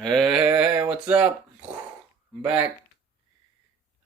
Hey, what's up? I'm back.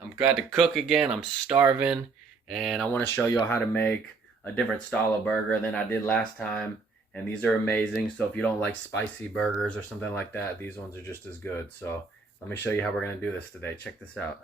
I'm glad to cook again. I'm starving, and I want to show you how to make a different style of burger than I did last time. And these are amazing. So if you don't like spicy burgers or something like that, these ones are just as good. So let me show you how we're gonna do this today. Check this out.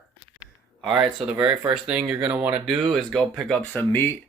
All right, so the very first thing you're gonna want to do is go pick up some meat,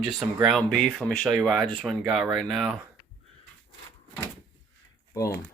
just some ground beef. Let me show you what I just went and got right now. Boom.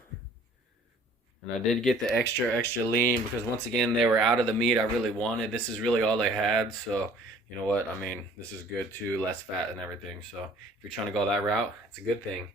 And I did get the extra lean because once again, they were out of the meat I really wanted. This is really all they had. So, you know what? I mean, this is good too, less fat and everything. So if you're trying to go that route, it's a good thing.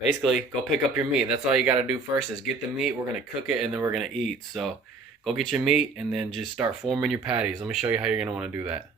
Basically, go pick up your meat. That's all you got to do first is get the meat. We're going to cook it and then we're going to eat. So go get your meat and then just start forming your patties. Let me show you how you're going to want to do that.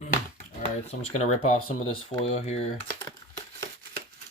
All right, so I'm just going to rip off some of this foil here.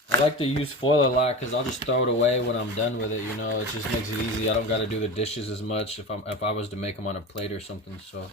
I like to use foil a lot because I'll just throw it away when I'm done with it. You know, it just makes it easy. I don't got to do the dishes as much if I was to make them on a plate or something. So,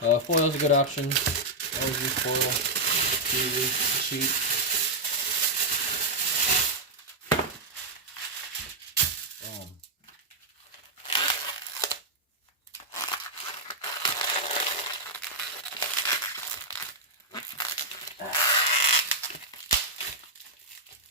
foil is a good option. Always use foil. Easy, cheap. Boom.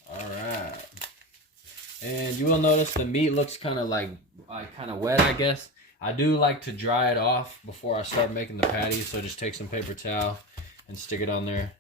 Alright. And you will notice the meat looks kind of like kind of wet, I guess. I do like to dry it off before I start making the patties. So just take some paper towel and stick it on there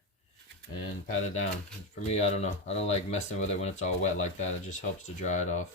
and pat it down. For me, I don't know. I don't like messing with it when it's all wet like that. It just helps to dry it off.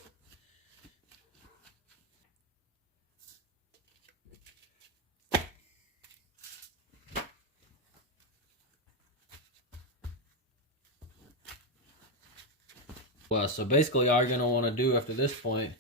Well, so basically all you're going to want to do after this point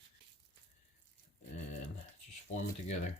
and just form it together.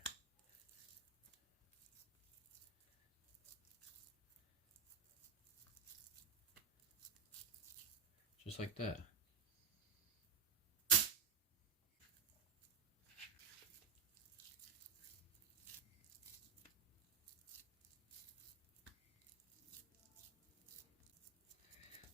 Just like that.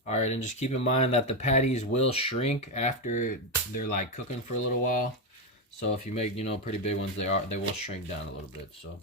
All right, and just keep in mind that the patties will shrink after they're like cooking for a little while. So if you make, you know, pretty big ones, they will shrink down a little bit. So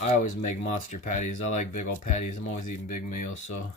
I always make monster patties. I like big old patties. I'm always eating big meals, so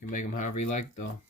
you make them however you like, though.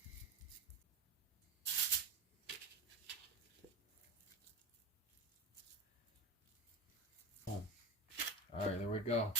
All right, there we go.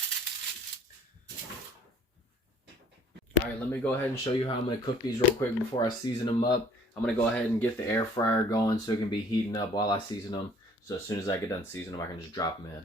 All right, let me go ahead and show you how I'm going to cook these real quick before I season them up. I'm going to go ahead and get the air fryer going so it can be heating up while I season them. So as soon as I get done seasoning them, I can just drop them in.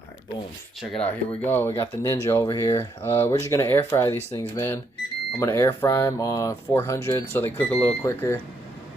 All right, boom. Check it out. Here we go. We got the Ninja over here. We're just going to air fry these things, man. I'm going to air fry them on 400 so they cook a little quicker.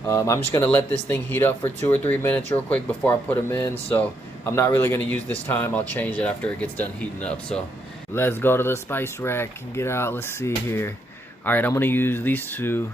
I'm just going to let this thing heat up for 2 or 3 minutes real quick before I put them in. So I'm not really going to use this time. I'll change it after it gets done heating up. So let's go to the spice rack and get out. Let's see here. All right, I'm going to use these two.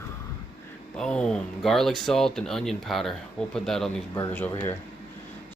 Boom. Garlic salt and onion powder. We'll put that on these burgers over here.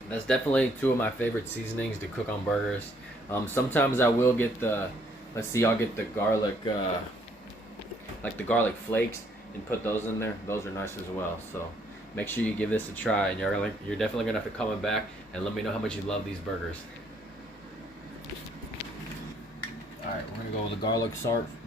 That's definitely two of my favorite seasonings to cook on burgers. Sometimes I will get the, let's see, I'll get the garlic, like the garlic flakes and put those in there. Those are nice as well. So make sure you give this a try, and you're definitely gonna have to come back and let me know how much you love these burgers. All right, we're gonna go with the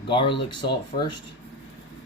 garlic salt first.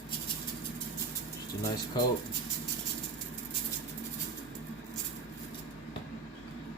Just a nice coat.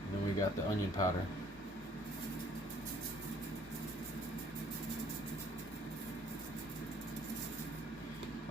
And then we got the onion powder.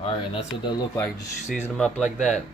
Alright, and that's what they'll look like. Just season them up like that.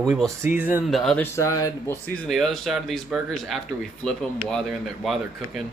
We will season the other side. We'll season the other side of these burgers after we flip them while they're cooking.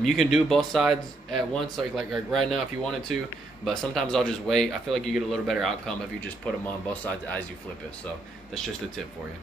You can do both sides at once, like right now if you wanted to. But sometimes I'll just wait. I feel like you get a little better outcome if you just put them on both sides as you flip it. So that's just a tip for you.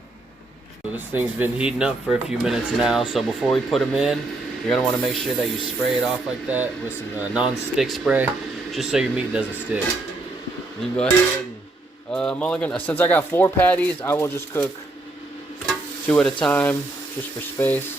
So this thing's been heating up for a few minutes now. So before we put them in, you're gonna want to make sure that you spray it off like that with some non-stick spray, just so your meat doesn't stick. You can go ahead and I'm only gonna, since I got 4 patties, I will just cook 2 at a time just for space.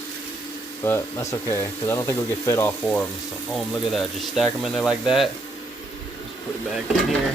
But that's okay, because I don't think we'll get fit all 4 of them. So boom, look at that. Just stack them in there like that. Just put it back in here.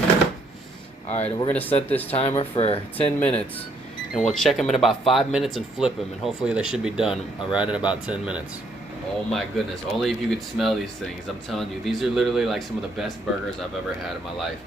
Alright, and we're gonna set this timer for 10 minutes. and we'll check them in about 5 minutes and flip them, and hopefully they should be done right in about 10 minutes. Oh my goodness, only if you could smell these things. I'm telling you, these are literally like some of the best burgers I've ever had in my life.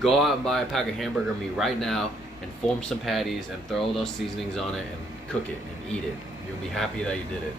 Go out and buy a pack of hamburger meat right now and form some patties and throw those seasonings on it and cook it and eat it. You'll be happy that you did it.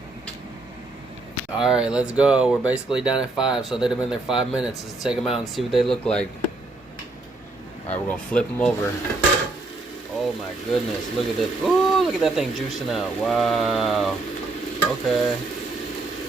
All right, let's go. We're basically down at 5, so they'd have been there 5 minutes. Let's take them out and see what they look like. All right, we're gonna flip them over. Oh my goodness, look at this. Ooh, look at that thing juicing out. Wow. Okay.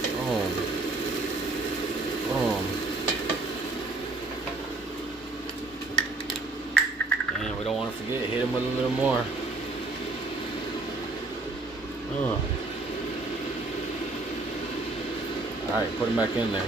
Boom. Boom. And we don't want to forget, hit him with a little more. Alright, put him back in there.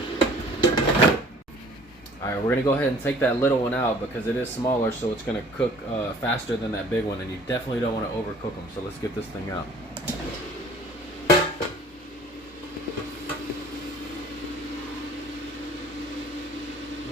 Alright, we're going to go ahead and take that little one out because it is smaller, so it's going to cook faster than that big one, and you definitely don't want to overcook them. So let's get this thing out.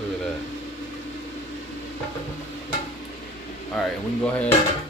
Look at that. Alright, we can go ahead and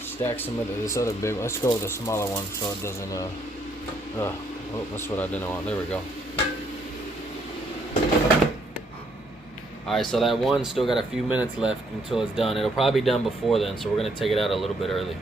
stack some of this other big one. Let's go with the smaller one so it doesn't, oh, that's what I didn't want. There we go. Alright, so that one's still got a few minutes left until it's done. It'll probably be done before then, so we're going to take it out a little bit early.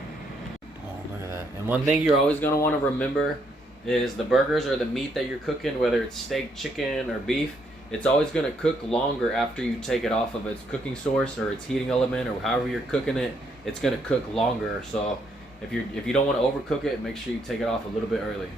Oh, look at that. And one thing you're always going to want to remember is the burgers or the meat that you're cooking, whether it's steak, chicken, or beef, it's always going to cook longer after you take it off of its cooking source or its heating element or however you're cooking it. It's going to cook longer. So if you don't want to overcook it, make sure you take it off a little bit early.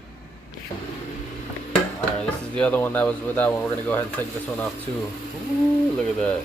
Alright, this is the other one that was with that one. We're going to go ahead and take this one off too. Ooh, look at that.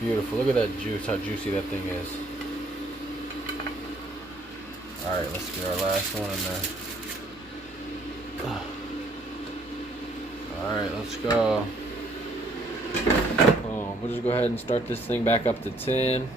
Beautiful. Look at that juice, how juicy that thing is. Alright, let's get our last one in there. Alright, let's go. Oh, we'll just go ahead and start this thing back up to 10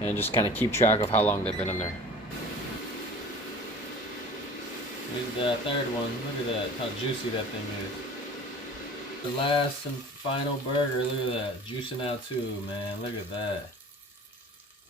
and just kind of keep track of how long they've been in there. Here's the third one. Look at that, how juicy that thing is. The last and final burger, look at that. Juicing out too, man. Look at that.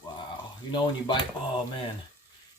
Wow. You know when you bite, oh man.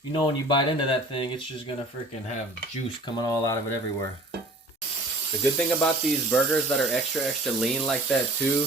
You know when you bite into that thing, it's just gonna freaking have juice coming all out of it everywhere. The good thing about these burgers that are extra lean like that too,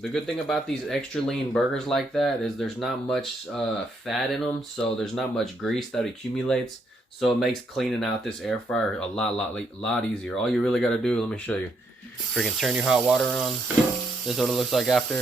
the good thing about these extra lean burgers like that is there's not much fat in them, so there's not much grease that accumulates, so it makes cleaning out this air fryer a lot easier. All you really got to do, let me show you, freaking turn your hot water on. This is what it looks like after.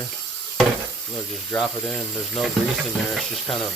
Look, just drop it in. There's no grease in there. It's just kind of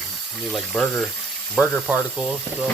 like burger particles. So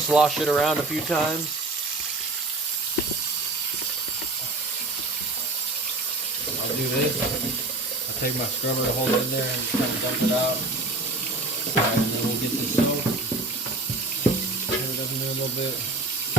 slosh it around a few times. I'll do this. I'll take my scrubber to hold it in there and kind of dump it out. Alright, and then we'll get this soap. Turn it up in there a little bit.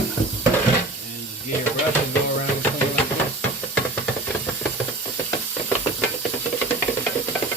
And just get your brush and go around and clean it like this.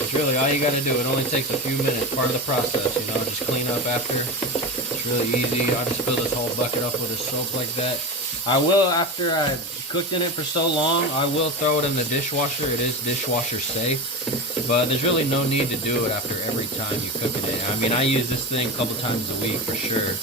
It's really all you got to do. It only takes a few minutes. Part of the process, you know. Just clean up after. It's really easy. I'll just fill this whole bucket up with this soap like that. I will, after I cooked in it for so long, I will throw it in the dishwasher. It is dishwasher safe, but there's really no need to do it after every time you cook in it. I mean, I use this thing a couple times a week for sure,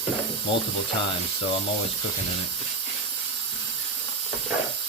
multiple times, so I'm always cooking in it.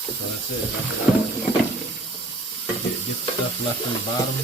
So that's it. Get the stuff left in the bottom.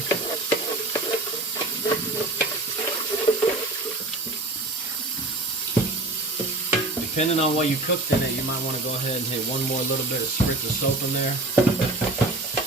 Depending on what you cooked in it, you might want to go ahead and hit one more little bit of spritz of soap in there. And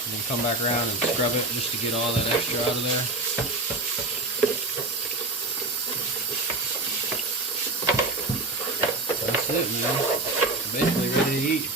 then come back around and scrub it just to get all that extra out of there. That's it, man. Basically ready to eat.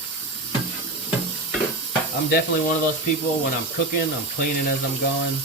I'm definitely one of those people, when I'm cooking, I'm cleaning as I'm going.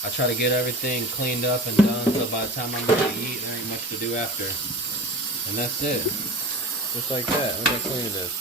I try to get everything cleaned up and done, so by the time I'm ready to eat, there ain't much to do after. And that's it. Just like that. Look how clean it is.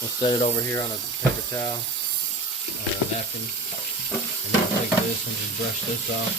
We'll set it over here on a paper towel or a napkin. And then I'll take this and just brush this off.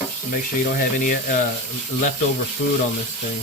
Just make sure you don't have any leftover food on this thing.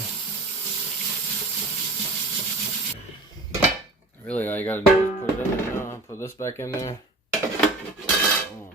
Really, all you gotta do is put it in there now. Put this back in there. Oh.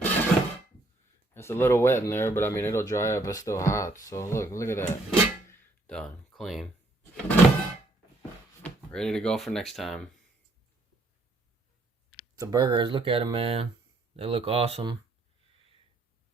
It's a little wet in there, but I mean, it'll dry up. It's still hot. So look at that. Done. Clean. Ready to go for next time. The burgers, look at them, man. They look awesome.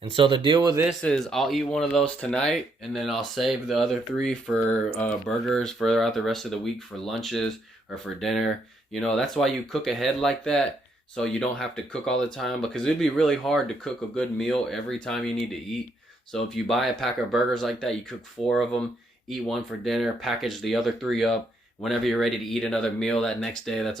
And so the deal with this is I'll eat one of those tonight, and then I'll save the other 3 for burgers throughout the rest of the week for lunches or for dinner. You know, that's why you cook ahead like that, so you don't have to cook all the time, because it'd be really hard to cook a good meal every time you need to eat. So if you buy a pack of burgers like that, you cook 4 of them, eat 1 for dinner, package the other 3 up. Whenever you're ready to eat another meal that next day that's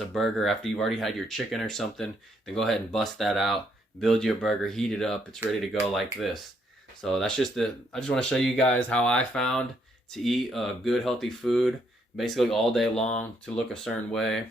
a burger after you've already had your chicken or something, then go ahead and bust that out. Build you a burger, heat it up, it's ready to go like this. So that's just I just want to show you guys how I found to eat good healthy food basically all day long, to look a certain way,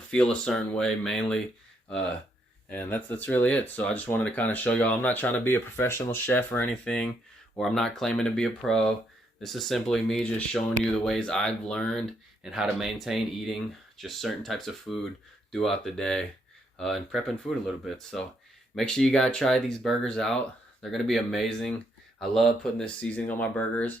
feel a certain way mainly, and that's really it. So I just wanted to kind of show y'all I'm not trying to be a professional chef or anything, or I'm not claiming to be a pro. This is simply me just showing you the ways I've learned and how to maintain eating just certain types of food throughout the day. And prepping food a little bit. So make sure you guys try these burgers out. They're going to be amazing. I love putting this seasoning on my burgers.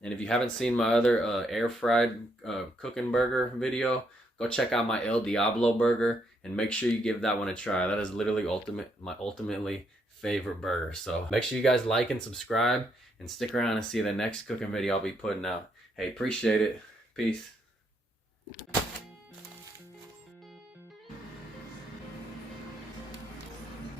And if you haven't seen my other air fried cooking burger video, go check out my El Diablo burger and make sure you give that one a try. That is literally my ultimately favorite burger. So make sure you guys like and subscribe and stick around and see the next cooking video I'll be putting out. Hey, appreciate it. Peace.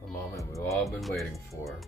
The moment we've all been waiting for.